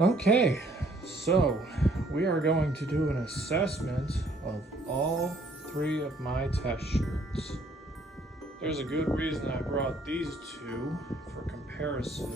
Okay, so we are going to do an assessment of all three of my test shirts. There's a good reason I brought these two for comparison,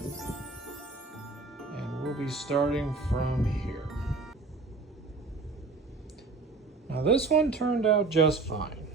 and we'll be starting from here. Now, this one turned out just fine.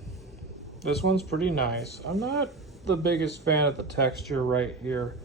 This one's pretty nice. I'm not the biggest fan of the texture right here,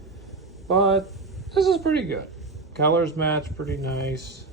but this is pretty good. Colors match pretty nice.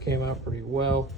Came out pretty well.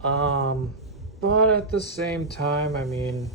But at the same time, I mean,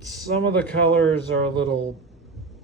some of the colors are a little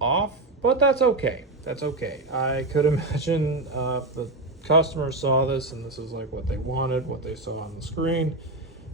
off, but that's okay. That's okay. I could imagine if the customer saw this and this is like what they wanted, what they saw on the screen,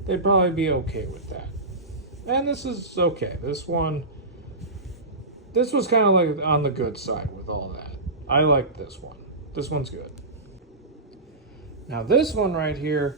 they'd probably be okay with that. And this is okay. This was kind of like on the good side with all that. I like this one. This one's good. Now this one right here,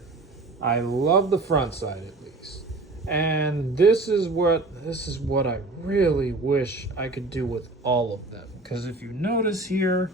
I love the front side at least. And this is what I really wish I could do with all of them. Because if you notice here,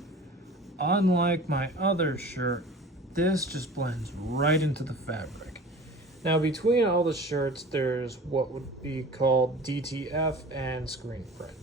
unlike my other shirt, this just blends right into the fabric. Now between all the shirts, there's what would be called DTF and screen print.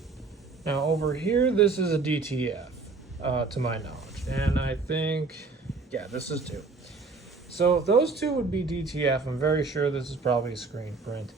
Now over here, this is a DTF, to my knowledge. And I think, yeah, this is too. So if those two would be DTF, I'm very sure this is probably a screen print.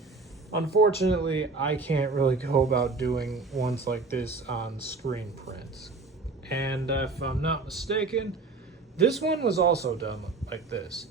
Unfortunately, I can't really go about doing ones like this on screen prints. And if I'm not mistaken, this one was also done like this.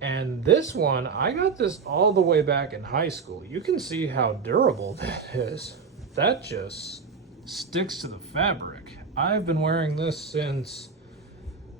And this one, I got this all the way back in high school. You can see how durable that is. That just sticks to the fabric. I've been wearing this since,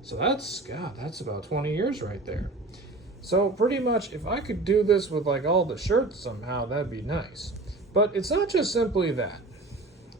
so that's about 20 years right there. So pretty much if I could do this with like all the shirts somehow, that'd be nice. But it's not just simply that.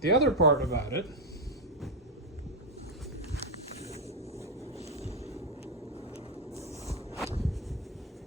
The other part about it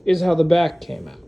is how the back came out.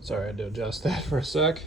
Sorry, I had to adjust that for a sec.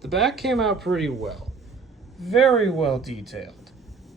The back came out pretty well. Very well detailed.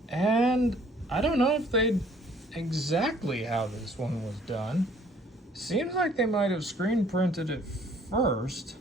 And I don't know if they exactly how this one was done. Seems like they might have screen printed it first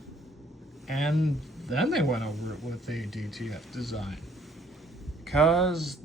and then they went over it with a DTF design. Because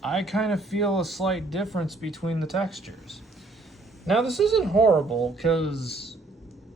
I kind of feel a slight difference between the textures. Now this isn't horrible because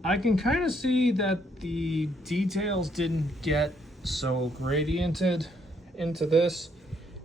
I can kind of see that the details didn't get so gradiented into this,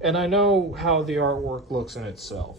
and I know how the artwork looks in itself.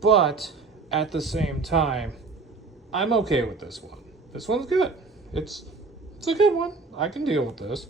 But at the same time, I'm okay with this one. This one's good. It's a good one. I can deal with this.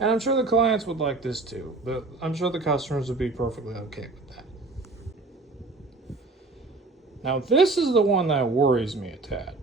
And I'm sure the clients would like this too. But I'm sure the customers would be perfectly okay with that. Now this is the one that worries me a tad.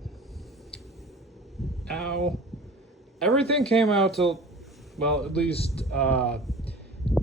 Now, everything came out to, well, at least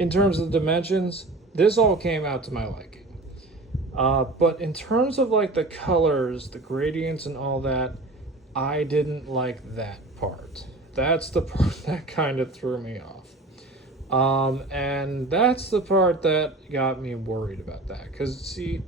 in terms of the dimensions, this all came out to my liking. But in terms of like the colors, the gradients and all that, I didn't like that part. That's the part that kind of threw me off. And that's the part that got me worried about that. Because see,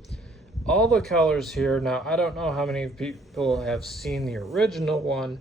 all the colors here, now I don't know how many people have seen the original one,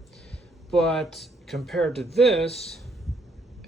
but compared to this,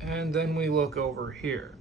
and then we look over here.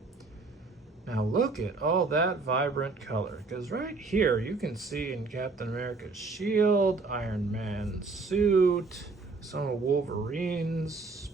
Now look at all that vibrant color, because right here you can see in Captain America's shield, Iron Man's suit, some of Wolverine's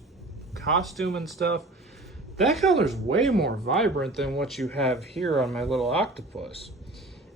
costume and stuff. That color's way more vibrant than what you have here on my little octopus.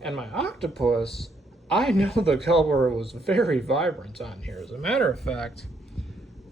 And my octopus, I know the color was very vibrant on here. As a matter of fact,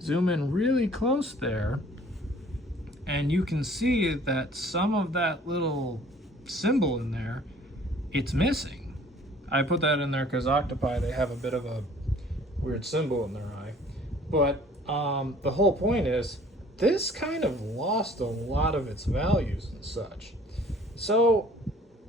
zoom in really close there, and you can see that some of that little symbol in there, it's missing. I put that in there because octopi, they have a bit of a weird symbol in their eye. But the whole point is, this kind of lost a lot of its values and such. So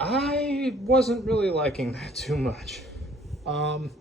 I wasn't really liking that too much. And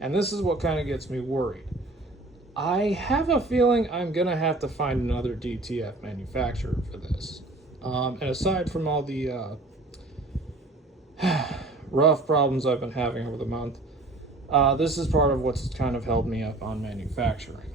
this is what kind of gets me worried. I have a feeling I'm going to have to find another DTF manufacturer for this. And aside from all the rough problems I've been having over the month, this is part of what's kind of held me up on manufacturing.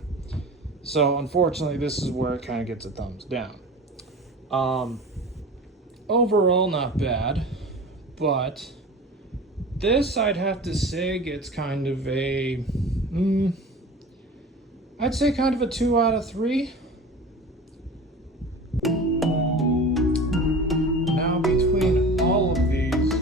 So unfortunately, this is where it kind of gets a thumbs down. Overall, not bad, but this I'd have to say gets kind of a, I'd say kind of a 2 out of 3. Now between all of these,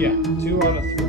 yeah, 2 out of 3.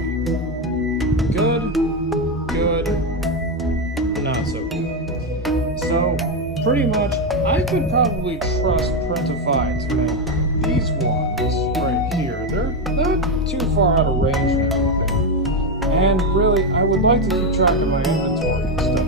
Good, good, not so good. So pretty much, I could probably trust Printify to make these ones right here. They're not too far out of range and everything. And really, I would like to keep track of my inventory and stuff.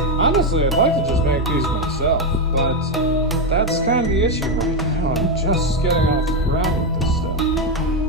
Honestly, I'd like to just make these myself, but that's kind of the issue right now. I'm just getting off the ground with this stuff.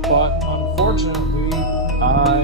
But unfortunately, I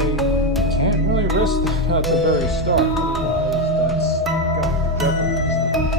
can't really risk that at the very start, otherwise that's going to jeopardize that.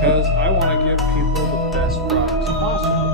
Because I want to give people the best products possible.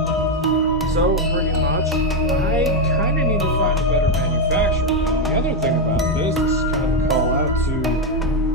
So pretty much, I kind of need to find a better manufacturer. And the other thing about this is kind of a call out to,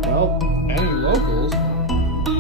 well, any locals.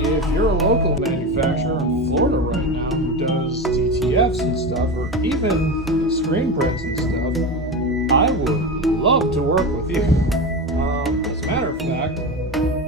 If you're a local manufacturer in Florida right now who does DTFs and stuff, or even screen prints and stuff, I would love to work with you. As a matter of fact,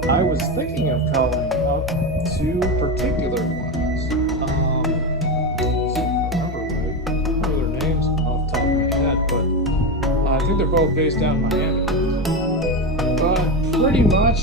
I was thinking of calling up 2 particular ones. Let's see if I remember their names off the top of my head, but I think they're both based down in Miami. But pretty much,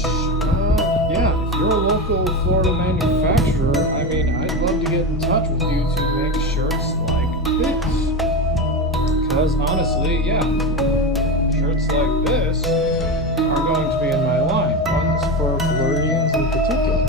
yeah, if you're a local Florida manufacturer, I mean, I'd love to get in touch with you to make shirts like this. Because honestly, yeah, shirts like this are going to be in my line. Ones for Floridians in particular.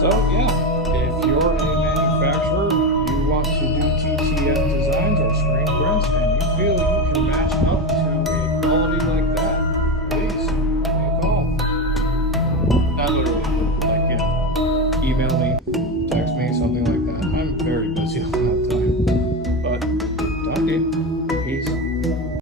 So yeah, if you're a manufacturer, you want to do TTF designs or screen prints, and you feel you can match up to a quality like that, please give me a call. Not literally, like, email me.